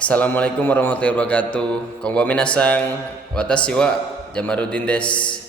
Assalamualaikum warahmatullahi wabarakatuh. Konbanwa minasang, watashi wa Jamaluddin desu.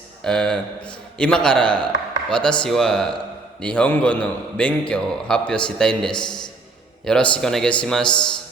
Ima kara watashi wa Nihongo no benkyou o happyou shitai desu. Yoroshiku onegai shimasu.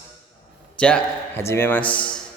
Ja, hajimemasu.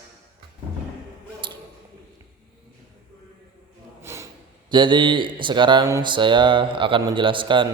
Jadi sekarang saya akan menjelaskan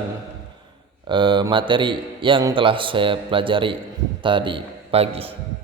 materi yang telah saya pelajari tadi pagi.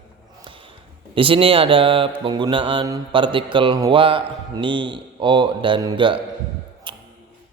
Di sini ada penggunaan partikel wa, ni, o, dan ga.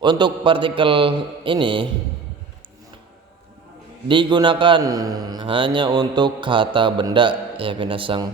Untuk partikel ini digunakan hanya untuk kata benda ya minasang.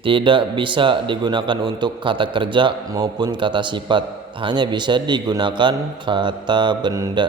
Tidak bisa digunakan untuk kata kerja maupun kata sifat. Hanya bisa digunakan kata benda.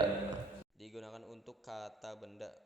Digunakan untuk kata benda.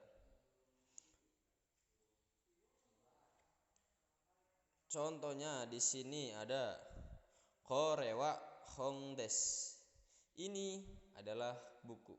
Contohnya di sini ada kore wa hon desu. Ini adalah buku.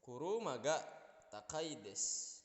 Kuruma ga takai desu.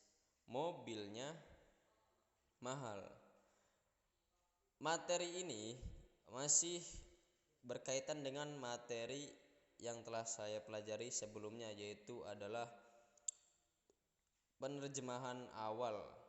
Mobilnya mahal. Materi ini masih berkaitan dengan materi yang telah saya pelajari sebelumnya, yaitu adalah penerjemahan awal.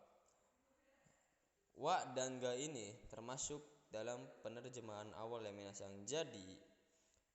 Wa dan ga ini termasuk dalam penerjemahan awal ya minasang. Jadi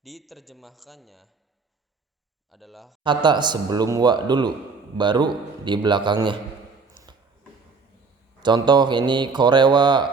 diterjemahkannya adalah kata sebelum wa dulu, baru di belakangnya. Contoh ini kore wa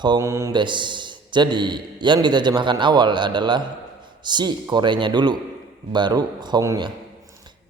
hon desu. Jadi yang diterjemahkan awal adalah si korenya dulu, baru hongnya.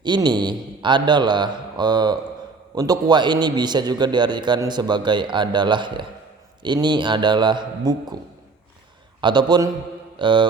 Ini adalah untuk wa ini bisa juga diartikan sebagai adalah ya. Ini adalah buku. Ataupun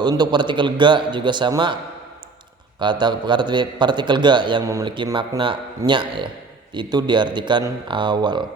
untuk partikel ga juga sama. Kata partikel ga yang memiliki makna nya ya, itu diartikan awal.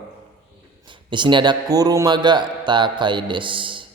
Di sini ada kuruma ga takai desu.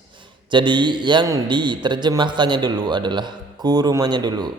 Jadi yang diterjemahkannya dulu adalah kurumanya dulu.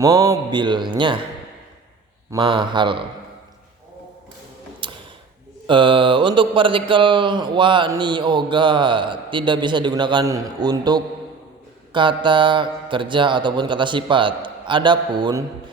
Mobilnya mahal. Untuk partikel wa, ni, o, ga tidak bisa digunakan untuk kata kerja ataupun kata sifat. Adapun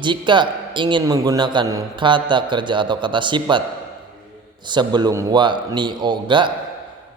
jika ingin menggunakan kata kerja atau kata sifat sebelum wa, ni, o, ga,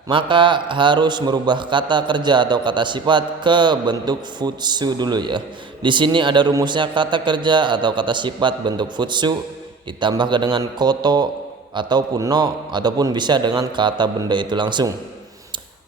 maka harus merubah kata kerja atau kata sifat ke bentuk futsu dulu ya. Di sini ada rumusnya: kata kerja atau kata sifat bentuk futsu ditambahkan dengan koto ataupun no, ataupun bisa dengan kata benda itu langsung.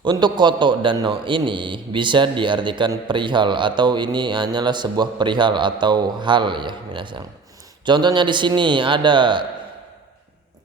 Untuk koto dan no ini bisa diartikan perihal atau ini hanyalah sebuah perihal atau hal ya minasang. Contohnya di sini ada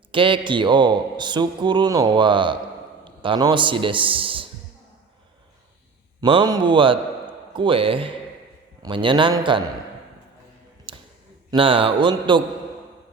keki o sukuru no wa tanoshi desu. Membuat kue menyenangkan. Nah, untuk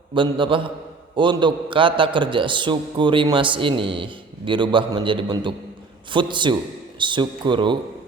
bentuk untuk kata kerja sukurimas ini dirubah menjadi bentuk futsu sukuru.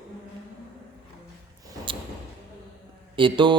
Itu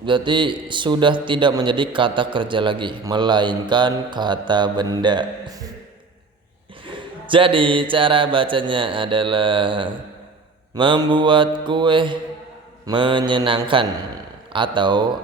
berarti sudah tidak menjadi kata kerja lagi, melainkan kata benda. Jadi cara bacanya adalah membuat kue menyenangkan atau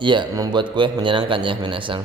ya, membuat kue menyenangkan ya minasang.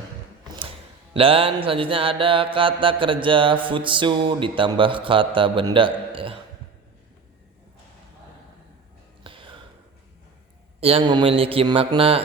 Dan selanjutnya ada kata kerja futsu ditambah kata benda ya. Yang memiliki makna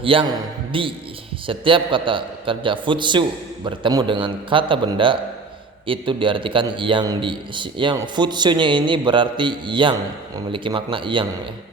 yang di. Setiap kata kerja futsu bertemu dengan kata benda itu diartikan yang di. Yang futsunya ini berarti yang, memiliki makna yang ya.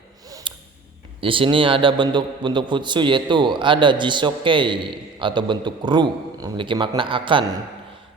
Di sini ada bentuk futsu, yaitu ada jisokei atau bentuk ru, memiliki makna akan.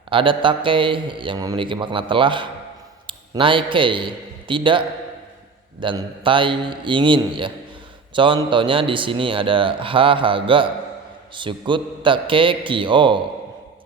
Ada takei yang memiliki makna telah, naikei tidak, dan tai ingin ya. Contohnya di sini ada haha ga sukutta keki o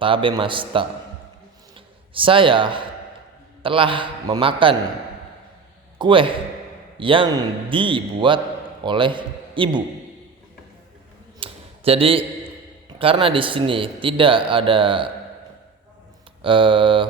tabemashita. Saya telah memakan kue yang dibuat oleh ibu. Jadi karena di sini tidak ada eh,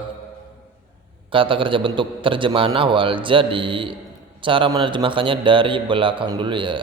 kata kerja bentuk terjemahan awal, jadi cara menerjemahkannya dari belakang dulu ya.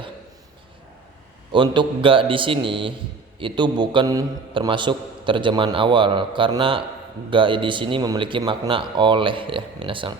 Untuk ga di sini itu bukan termasuk terjemahan awal karena ga di sini memiliki makna oleh ya minasang.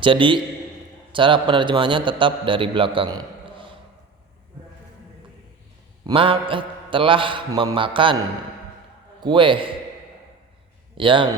Jadi cara penerjemahannya tetap dari belakang. Telah memakan kue yang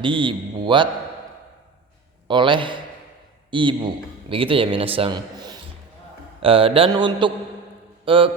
dibuat oleh ibu. Begitu ya minasang. Dan untuk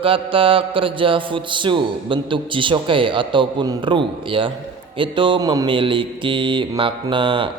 kata kerja futsu bentuk jishoke ataupun ru ya, itu memiliki makna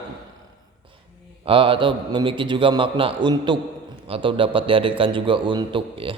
atau memiliki juga makna untuk atau dapat diartikan juga untuk ya.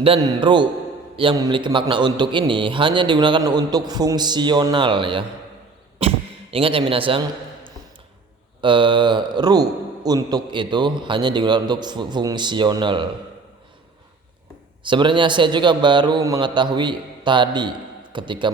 Dan ru yang memiliki makna untuk ini hanya digunakan untuk fungsional ya. Ingat ya minasang, ru untuk itu hanya digunakan untuk fungsional. Sebenarnya saya juga baru mengetahui tadi ketika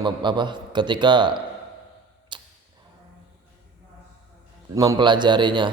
mempelajarinya.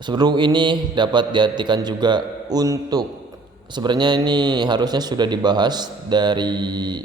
Ru ini dapat diartikan juga untuk. Sebenarnya ini harusnya sudah dibahas dari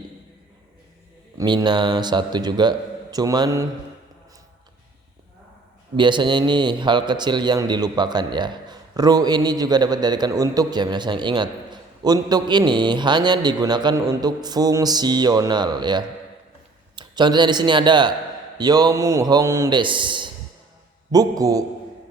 Mina 1 juga, cuman biasanya ini hal kecil yang dilupakan ya. Ru ini juga dapat diartikan untuk ya, misalnya ingat. Untuk ini hanya digunakan untuk fungsional ya. Contohnya di sini ada yomu hongdes, buku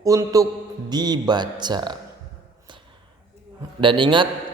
untuk dibaca. Dan ingat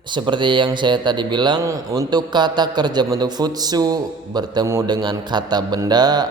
seperti yang saya tadi bilang, untuk kata kerja bentuk futsu bertemu dengan kata benda.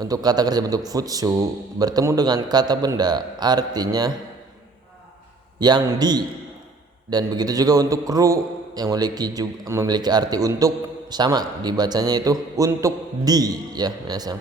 Untuk kata kerja bentuk futsu bertemu dengan kata benda artinya yang di, dan begitu juga untuk ru yang memiliki arti untuk, sama dibacanya itu untuk di ya minasang.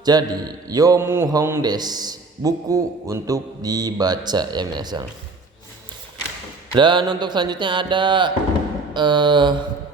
Jadi yomu hongdes, buku untuk dibaca ya minasang. Dan untuk selanjutnya ada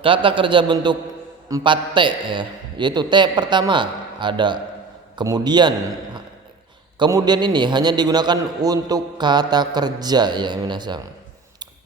kata kerja bentuk 4T ya, yaitu T pertama ada kemudian. Kemudian ini hanya digunakan untuk kata kerja ya minasang.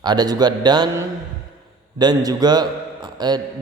Ada juga dan juga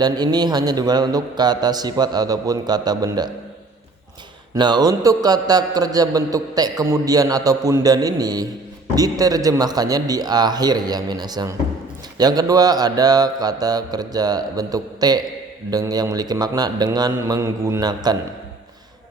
dan ini hanya digunakan untuk kata sifat ataupun kata benda. Nah, untuk kata kerja bentuk T kemudian ataupun dan ini diterjemahkannya di akhir ya minasang. Yang kedua ada kata kerja bentuk T yang memiliki makna dengan menggunakan.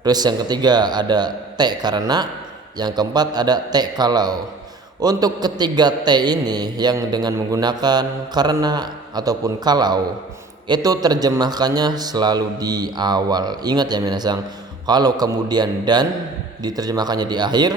Terus yang ketiga ada T karena, yang keempat ada T kalau. Untuk ketiga T ini yang dengan menggunakan karena ataupun kalau, itu terjemahkannya selalu di awal. Ingat ya minasang, kalau kemudian dan diterjemahkannya di akhir,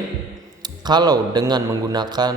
kalau dengan menggunakan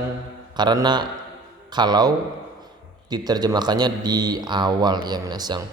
karena kalau diterjemahkannya di awal ya minasang.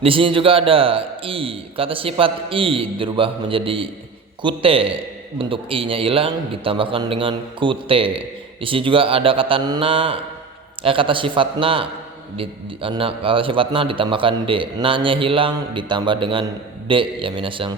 Di sini juga ada i, kata sifat i dirubah menjadi kute, bentuk i-nya hilang ditambahkan dengan kute. Di sini juga ada kata kata sifat kata sifat na ditambahkan d, na-nya hilang ditambah dengan d ya minasang.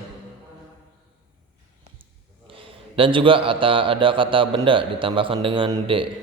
Dan juga ada kata benda ditambahkan dengan d.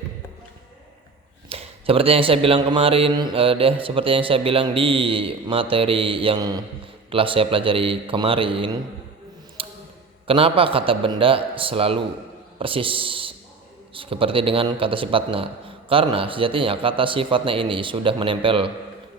Seperti yang saya bilang kemarin, seperti yang saya bilang di materi yang telah saya pelajari kemarin, kenapa kata benda selalu persis seperti dengan kata sifatnya? Karena sejatinya kata sifatnya ini sudah menempel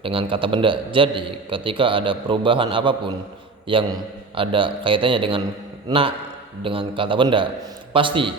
dengan kata benda. Jadi ketika ada perubahan apapun yang ada kaitannya dengan dengan kata benda, pasti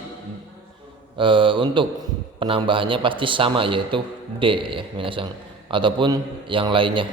untuk penambahannya pasti sama, yaitu d ya minasang ataupun yang lainnya.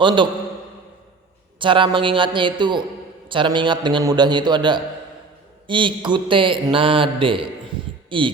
Untuk cara mengingat dengan mudahnya itu ada ikute nade, i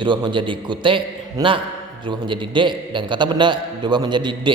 dirubah menjadi kute, na dirubah menjadi d, dan kata benda dirubah menjadi d.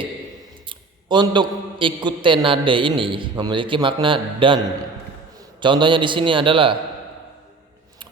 Untuk ikute nade ini memiliki makna dan. Contohnya di sini adalah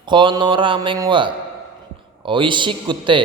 kono ramen wa oishikute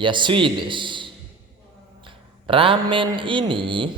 ya Swedish. Ramen ini,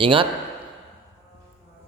ingat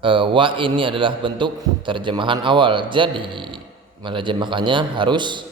wa ini adalah bentuk terjemahan awal, jadi menerjemahkannya harus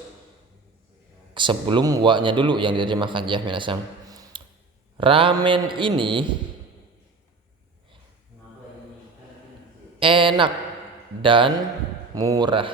sebelum wa-nya dulu yang diterjemahkan ya minasang. Ramen ini enak dan murah.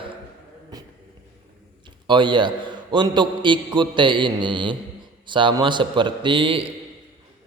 Oh iya, untuk ikute ini sama seperti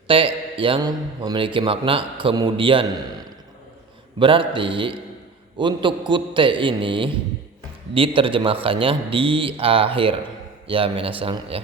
te yang memiliki makna kemudian. Berarti untuk kute ini diterjemahkannya di akhir ya minasang ya.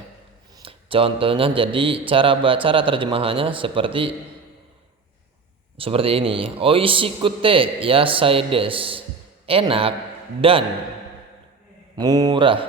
Contohnya, jadi cara terjemahannya seperti ini. Oishikute yasai desu. Enak dan murah.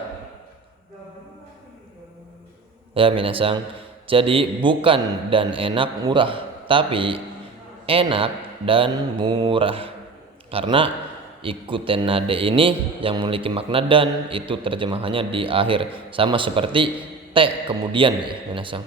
Ya minasang. Jadi bukan dan enak murah, tapi enak dan murah. Karena ikuten nade ini yang memiliki makna dan, itu terjemahannya di akhir, sama seperti te kemudian ya minasang.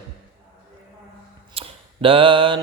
Dan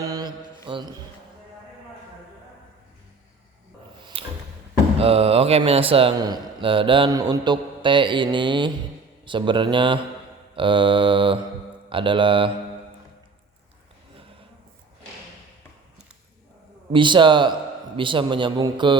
oke minasang, dan untuk te ini sebenarnya adalah bisa menyambung ke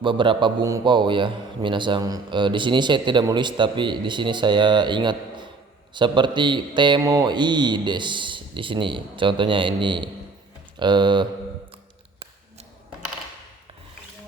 beberapa bungpau ya minasang. Di sini saya tidak menulis, tapi di sini saya ingat seperti temo ides. Di sini contohnya ini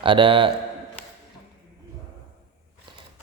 ada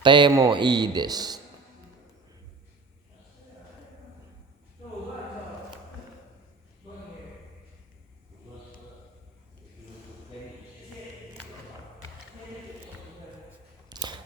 temo ides.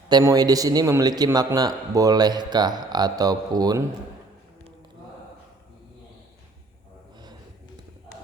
Temoides ini memiliki makna bolehkah ataupun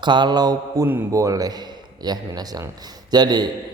kalaupun boleh ya minasang. Jadi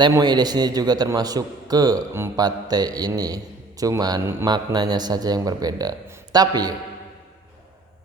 temoides ini juga termasuk ke 4T ini, cuman maknanya saja yang berbeda. Tapi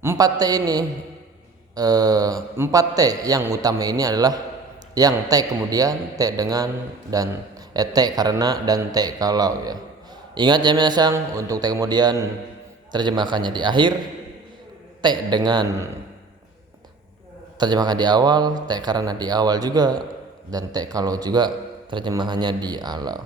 4T ini 4T yang utama ini adalah yang T kemudian, T dengan, dan T karena, dan T kalau ya. Ingat ya minasang, untuk T kemudian terjemahkannya di akhir, T dengan terjemahkan di awal, T karena di awal juga, dan T kalau juga terjemahannya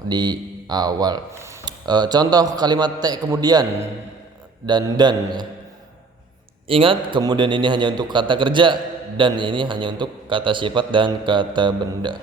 di awal. Contoh kalimat T kemudian dan ya. Ingat, kemudian ini hanya untuk kata kerja, dan ini hanya untuk kata sifat dan kata benda.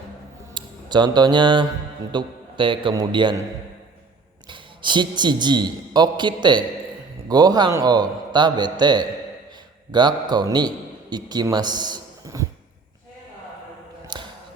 Contohnya untuk T kemudian, shichiji okite gohan o tabete gakkou ni ikimasu.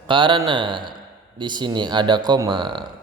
Karena di sini ada koma,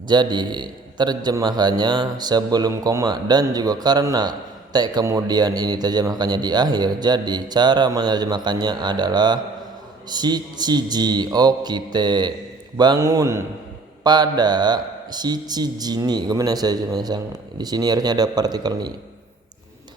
jadi terjemahannya sebelum koma, dan juga karena T kemudian ini terjemahkannya di akhir, jadi cara menerjemahkannya adalah shichiji okite, bangun pada shichiji ni. Gimana saja di sini harusnya ada partikel ni.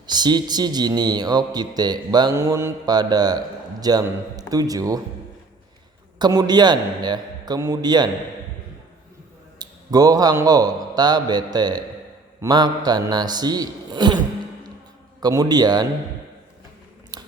Shichiji ni okite, bangun pada jam 7. Kemudian ya, kemudian gohan o tabete, makan nasi. Kemudian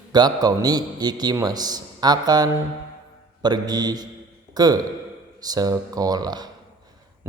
gakkou ni ikimasu, akan pergi ke sekolah.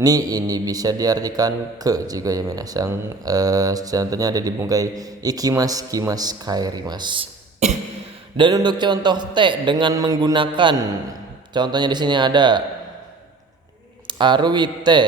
Ni ini bisa diartikan ke juga ya minasang. Contohnya ada di bungkai ikimas, kimas, kaerimas. Dan untuk contoh T dengan menggunakan, contohnya di sini ada aruite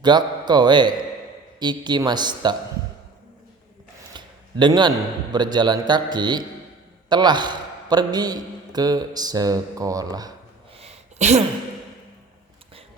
gakkou e ikimashita. Dengan berjalan kaki telah pergi ke sekolah.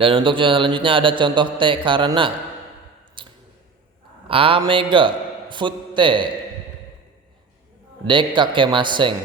Dan untuk contoh selanjutnya ada contoh T karena, amega futte dekakemasen,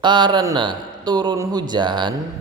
karena turun hujan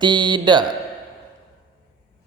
tidak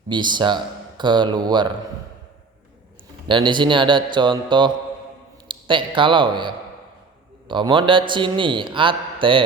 bisa keluar. Dan di sini ada contoh kalau ya. Tomodachi ni atte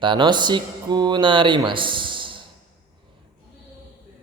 tanoshiku narimasu.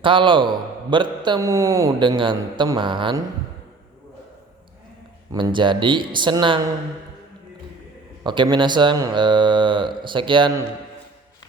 Kalau bertemu dengan teman menjadi senang. Oke minasang, sekian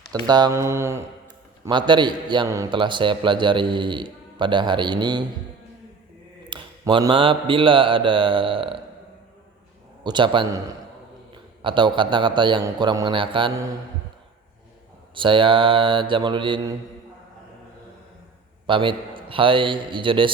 tentang materi yang telah saya pelajari pada hari ini. Mohon maaf bila ada ucapan atau kata-kata yang kurang mengenakan. Saya Jamaluddin pamit. Hai, ijo des.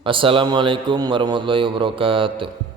Assalamualaikum warahmatullahi wabarakatuh.